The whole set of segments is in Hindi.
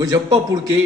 मुजफ्फरपुर के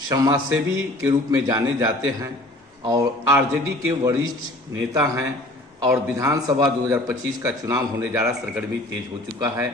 समाजसेवी के रूप में जाने जाते हैं और आरजेडी के वरिष्ठ नेता हैं और विधानसभा 2025 का चुनाव होने जा रहा, सरगर्मी तेज हो चुका है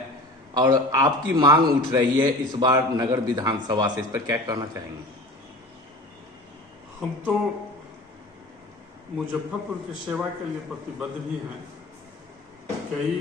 और आपकी मांग उठ रही है इस बार नगर विधानसभा से, इस पर क्या कहना चाहेंगे? हम तो मुजफ्फरपुर की सेवा के लिए प्रतिबद्ध भी हैं। कई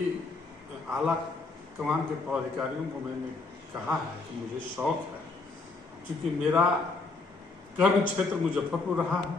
आला कमान के पदाधिकारियों को मैंने कहा है कि मुझे शौक है, क्योंकि मेरा कर्म क्षेत्र मुजफ्फरपुर रहा है।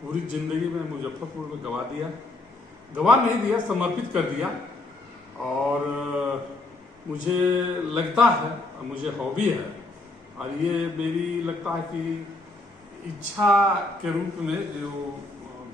पूरी जिंदगी में मुजफ्फरपुर में गवा नहीं दिया, समर्पित कर दिया। और मुझे लगता है, मुझे हॉबी है और ये मेरी लगता है कि इच्छा के रूप में, जो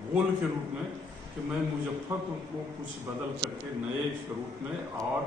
गोल के रूप में, कि मैं मुजफ्फरपुर को कुछ बदल करके नए स्वरूप में और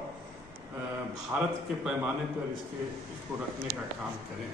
भारत के पैमाने पर इसको रखने का काम करें।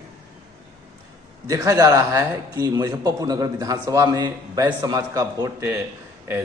देखा जा रहा है कि मुजफ्फरपुर नगर विधानसभा में वैश्य समाज का वोट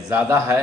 ज़्यादा है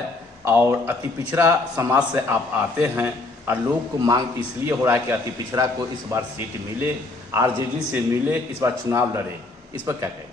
और अति पिछड़ा समाज से आप आते हैं और लोग को मांग इसलिए हो रहा है कि अति पिछड़ा को इस बार सीट मिले, आरजेडी से मिले, इस बार चुनाव लड़े। इस पर क्या कहें?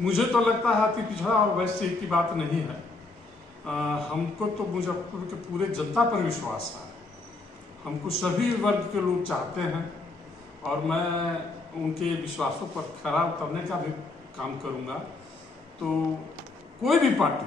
मुझे तो लगता है अति पिछड़ा और वैश्य की बात नहीं है। हमको तो मुजफ्फरपुर के पूरे जनता पर विश्वास है। हमको सभी वर्ग के लोग चाहते हैं और मैं उनके विश्वासों पर खरा उतरने का भी काम करूंगा। तो कोई भी पार्टी,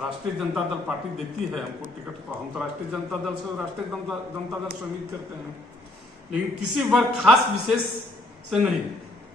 राष्ट्रीय जनता दल पार्टी देती है हमको टिकट, तो हम तो राष्ट्रीय जनता दल से जनता दल से उम्मीद करते हैं, लेकिन किसी वर्ग खास विशेष से नहीं,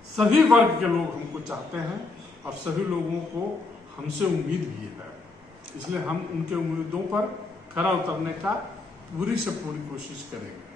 सभी वर्ग के लोग हमको चाहते हैं और सभी लोगों को हमसे उम्मीद भी है। इसलिए हम उनके उम्मीदों पर खरा उतरने का पूरी से पूरी कोशिश करेंगे।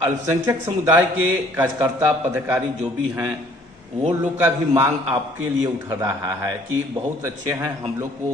अल्पसंख्यक समुदाय के कार्यकर्ता पदाधिकारी जो भी हैं, वो लोग का भी मांग आपके लिए उठ रहा है कि बहुत अच्छे हैं, हम लोग को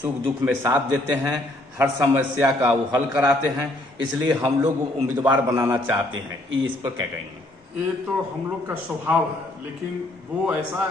सुख दुख में साथ देते हैं, हर समस्या का वो हल कराते हैं, इसलिए हम लोग उम्मीदवार बनाना चाहते हैं। इस पर क्या कहेंगे? ये तो हम लोग का स्वभाव है, लेकिन वो ऐसा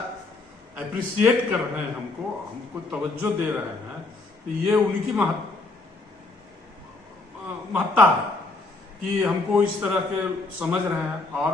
अप्रिशिएट कर रहे हैं, हमको तवज्जो दे रहे हैं कि ये उनकी महत्ता है कि हमको इस तरह के समझ रहे हैं और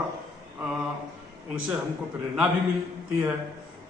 उनसे हमको प्रेरणा भी मिलती है।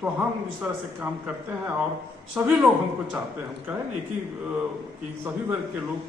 तो हम इस तरह से काम करते हैं और सभी लोग हमको चाहते हैं। हम कहें नहीं कि सभी वर्ग के लोग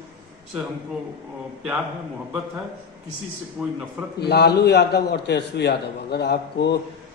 से हमको प्यार है, मोहब्बत है, किसी से कोई नफरत नहीं। लालू यादव और तेजस्वी यादव अगर आपको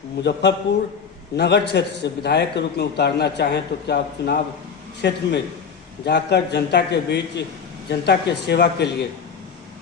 मुजफ्फरपुर नगर क्षेत्र से विधायक के रूप में उतारना चाहें तो क्या आप चुनाव क्षेत्र में जाकर जनता के बीच, जनता के सेवा के लिए?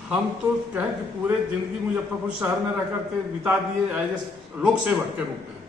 हम तो कहें कि पूरे जिंदगी मुजफ्फरपुर शहर में रह करके बिता दिए एज ए लोक सेवक के रूप में।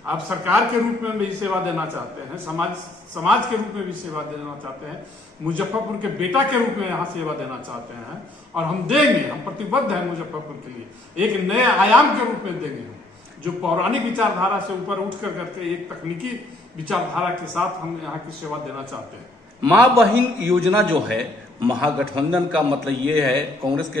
आप सरकार के रूप में भी सेवा देना चाहते हैं, समाज के रूप में भी सेवा देना चाहते हैं, मुजफ्फरपुर के बेटा के रूप में यहाँ सेवा देना चाहते हैं और हम देंगे। हम प्रतिबद्ध हैं मुजफ्फरपुर के लिए, एक नए आयाम के रूप में देंगे हम, जो पौराणिक विचारधारा से ऊपर उठ कर करके एक तकनीकी विचारधारा के साथ हम यहाँ की सेवा देना चाहते हैं। माँ बहन योजना जो है महागठबंधन का, मतलब ये है कांग्रेस के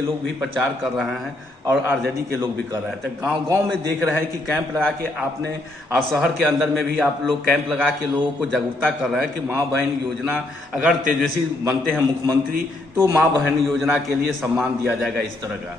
लोग भी प्रचार कर रहे हैं और आरजेडी के लोग भी कर रहे हैं। तो गांव-गांव में देख रहे हैं कि कैंप लगा के आपने, और शहर के अंदर में भी आप लोग कैंप लगा के लोगों को जागरूकता कर रहे हैं कि माँ बहन योजना, अगर तेजस्वी बनते हैं मुख्यमंत्री तो माँ बहन योजना के लिए सम्मान दिया जाएगा, इस तरह का।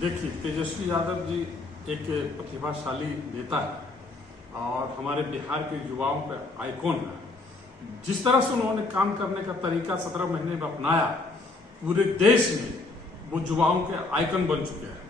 देखिए, तेजस्वी यादव जी एक प्रतिभाशाली नेता है और हमारे बिहार के युवाओं का आइकॉन है। जिस तरह से उन्होंने काम करने का तरीका 17 महीने में अपनाया, पूरे देश में वो युवाओं के आइकन बन चुके हैं।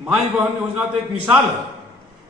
माई बहन योजना तो एक मिसाल है।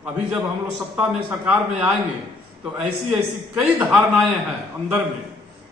अभी जब हम लोग सत्ता में, सरकार में आएंगे तो ऐसी ऐसी कई धारणाएं हैं अंदर में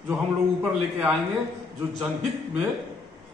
जो हम लोग ऊपर लेके आएंगे, जो जनहित में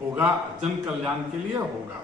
होगा, जन कल्याण के लिए होगा।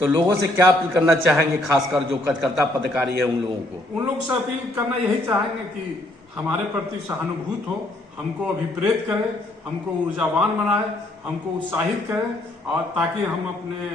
तो लोगों से क्या अपील करना चाहेंगे, खासकर जो कार्यकर्ता पदाधिकारी है उन लोगों को? उन लोग से अपील करना यही चाहेंगे कि हमारे प्रति सहानुभूत हो, हमको अभिप्रेत करें, हमको ऊर्जावान बनाए, हमको उत्साहित करें और ताकि हम अपने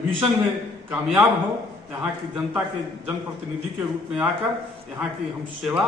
मिशन में कामयाब हो, यहाँ की जनता के जनप्रतिनिधि के रूप में आकर यहाँ की हम सेवा,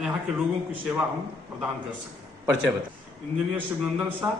यहाँ के लोगों की सेवा हम प्रदान कर सकें। परिचय बताएं। इंजीनियर शिवनंदन शाह,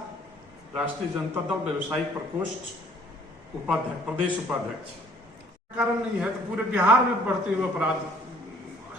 राष्ट्रीय जनता दल व्यवसायिक प्रकोष्ठ उपाध्यक्ष, प्रदेश उपाध्यक्ष। कारण नहीं है तो पूरे बिहार में बढ़ते हुए अपराध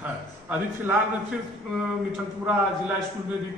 है। अभी फिलहाल में फिर मिठनपुरा जिला स्कूल में भी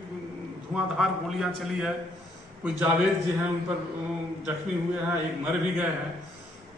धुआंधार गोलियां चली है। कोई जावेद जी हैं, उन पर जख्मी हुए हैं, एक मर भी गए हैं।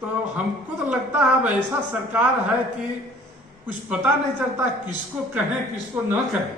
तो हमको तो लगता है अब ऐसा सरकार है कि कुछ पता नहीं चलता किसको कहें किसको न कहें,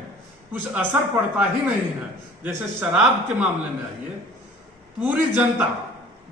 कुछ असर पड़ता ही नहीं है। जैसे शराब के मामले में आइए, पूरी जनता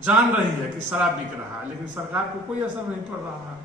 जान रही है कि शराब बिक रहा है, लेकिन सरकार को कोई असर नहीं पड़ रहा है।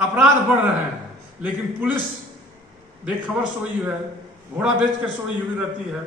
अपराध बढ़ रहे हैं, लेकिन पुलिस बेखबर सोई है, घोड़ा बेच के सोई हुई रहती है।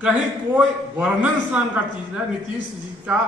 कहीं कोई गवर्नेंस नाम का चीज है, नीतीश जी का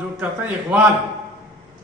जो कहते हैं इकबाल,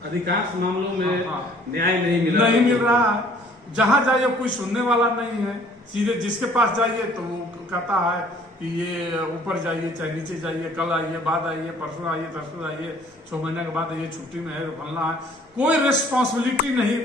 अधिकांश मामलों में हाँ। न्याय नहीं मिल रहा है। जहां जाइए कोई सुनने वाला नहीं है, सीधे जिसके पास जाइए तो वो कहता है कि ये ऊपर जाइए चाहे नीचे जाइए, कल आइए, बाद आइए, परसों आइए, तरसों आइए, 6 महीने के बाद आइए, छुट्टी में है, फलना है। कोई रिस्पॉन्सिबिलिटी नहीं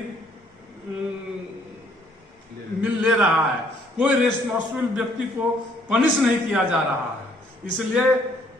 ले रहा है, कोई रिस्पॉन्सिबल व्यक्ति को पनिश नहीं किया जा रहा है। इसलिए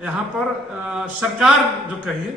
यहाँ पर सरकार जो कहिए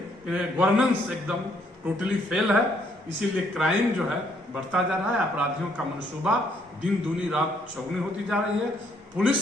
गवर्नेंस एकदम टोटली फेल है। इसीलिए क्राइम जो है बढ़ता जा रहा है, अपराधियों का मनसूबा दिन दूनी रात चौगुनी होती जा रही है, पुलिस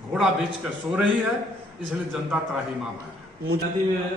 घोड़ा बेचकर सो रही है, इसलिए जनता त्राहिमाम है। नदी में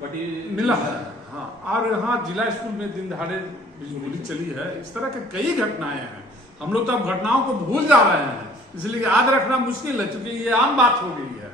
बड़ी मिला है हाँ। और यहाँ जिला स्कूल में दिन दहाड़े गोली चली है। इस तरह के कई घटनाएं हैं। हम लोग तो अब घटनाओं को भूल जा रहे हैं, इसलिए याद रखना मुश्किल है, क्योंकि ये आम बात हो गई है।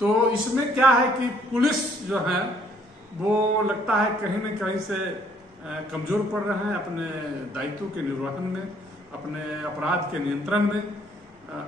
तो इसमें क्या है कि पुलिस जो है वो लगता है कहीं न कहीं से कमजोर पड़ रहे हैं अपने दायित्व के निर्वहन में, अपने अपराध के नियंत्रण में,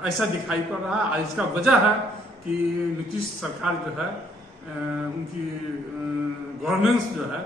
ऐसा दिखाई पड़ रहा है। इसका वजह है कि नीतीश सरकार जो है उनकी गवर्नेंस जो है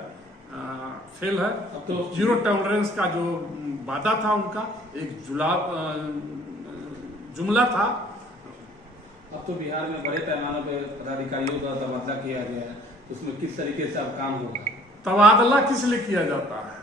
फेल है। तो जीरो टॉलरेंस का जो वादा था उनका, एक जुमला था। अब तो बिहार में बड़े पैमाने पे पदाधिकारियों का तबादला किया गया है, उसमें किस तरीके से अब काम होगा? तबादला किस लिए किया जाता है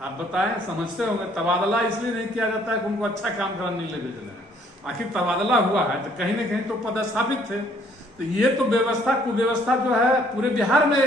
आप बताएं, समझते होंगे। तबादला इसलिए नहीं किया जाता है कि उनको अच्छा काम करने के लिए भेजना है। आखिर तबादला हुआ है तो कहीं न कहीं तो पदस्थापित थे। तो ये तो व्यवस्था कुव्यवस्था जो है पूरे बिहार में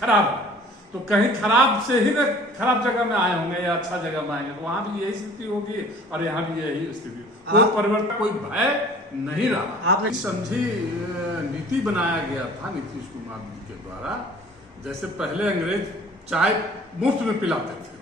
खराब है। तो कहीं खराब से ही खराब जगह में आए होंगे या अच्छा जगह में आएंगे, तो वहां भी यही स्थिति होगी और यहाँ भी यही स्थिति। कोई परिवर्तन, कोई भय नहीं रहा। आपने समझी नीति बनाया गया था नीतीश कुमार जी के द्वारा। जैसे पहले अंग्रेज चाय मुफ्त में पिलाते थे,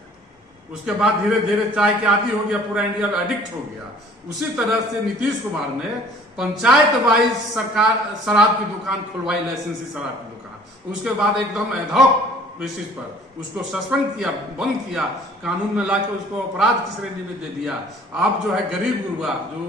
उसके बाद धीरे धीरे चाय के आदी हो गया, पूरा इंडिया में एडिक्ट हो गया। उसी तरह से नीतीश कुमार ने पंचायत वाइज सरकार शराब की दुकान खुलवाई, लाइसेंसी शराब की दुकान। उसके बाद एकदम एडहॉक बेसिस पर उसको सस्पेंड किया, बंद किया, कानून में लाके उसको अपराध की श्रेणी में दे दिया। अब जो है गरीब गुरबा जो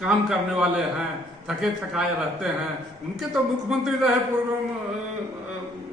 काम करने वाले हैं, थके थकाए रहते हैं, उनके तो मुख्यमंत्री रहे पूर्व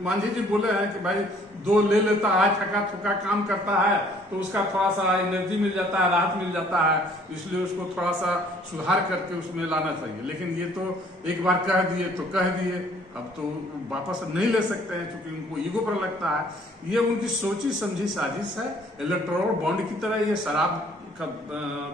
मांझी जी बोले हैं कि भाई 2 ले लेता है, थका थका काम करता है तो उसका थोड़ा सा एनर्जी मिल जाता है, राहत मिल जाता है, इसलिए उसको थोड़ा सा सुधार करके उसमें लाना चाहिए। लेकिन ये तो एक बार कह दिए तो कह दिए, अब तो वापस नहीं ले सकते हैं, क्योंकि उनको ईगो पर लगता है। ये उनकी सोची समझी साजिश है। इलेक्टोरल बॉन्ड की तरह ये शराब का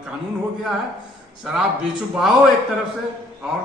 कानून हो गया है। शराब बेचुबाओ एक तरफ से, और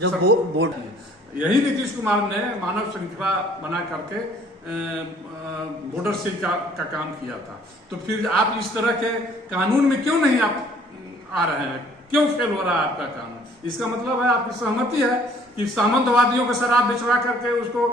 जब बोर्ड यही नीतीश कुमार ने मानव श्रृंखला बना करके बॉर्डर सील का काम किया था। तो फिर आप इस तरह के कानून में क्यों नहीं आप आ रहे हैं, क्यों फेल हो रहा है आपका कानून? इसका मतलब है आपकी सहमति है कि सामंतवादियों को शराब बेचवा करके उसको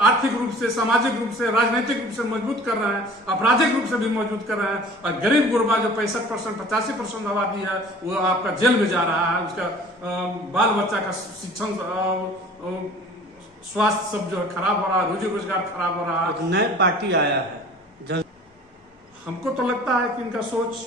आर्थिक रूप से, सामाजिक रूप से, राजनीतिक रूप से मजबूत कर रहे हैं, आपराधिक रूप से भी मजबूत कर रहे हैं। और गरीब गुरबा जो 65% 85% आबादी है वो आपका जेल में जा रहा है, उसका बाल बच्चा का शिक्षण स्वास्थ्य सब जो है खराब हो रहा है, रोजी रोजगार खराब हो रहा है। नई पार्टी आया है, हमको तो लगता है कि इनका सोच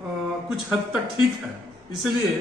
कुछ हद तक ठीक है, इसलिए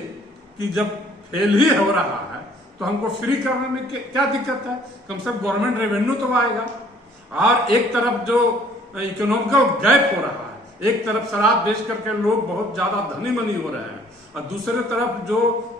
कि जब फेल ही हो रहा है तो हमको फ्री करने में क्या दिक्कत है? कम से कम गवर्नमेंट रेवेन्यू तो आएगा। और एक तरफ जो इकोनॉमिकल गैप हो रहा है, एक तरफ शराब बेच करके लोग बहुत ज्यादा धनी मनी हो रहे हैं, और दूसरे तरफ जो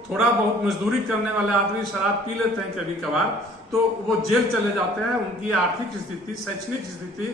थोड़ा बहुत मजदूरी करने वाले आदमी शराब पी लेते हैं कभी कभार, तो वो जेल चले जाते हैं, उनकी आर्थिक स्थिति, शैक्षणिक स्थिति,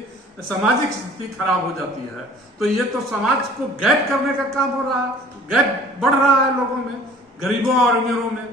सामाजिक स्थिति खराब हो जाती है। तो ये तो समाज को गैप करने का काम हो रहा है, गैप बढ़ रहा है लोगों में, गरीबों और अमीरों में।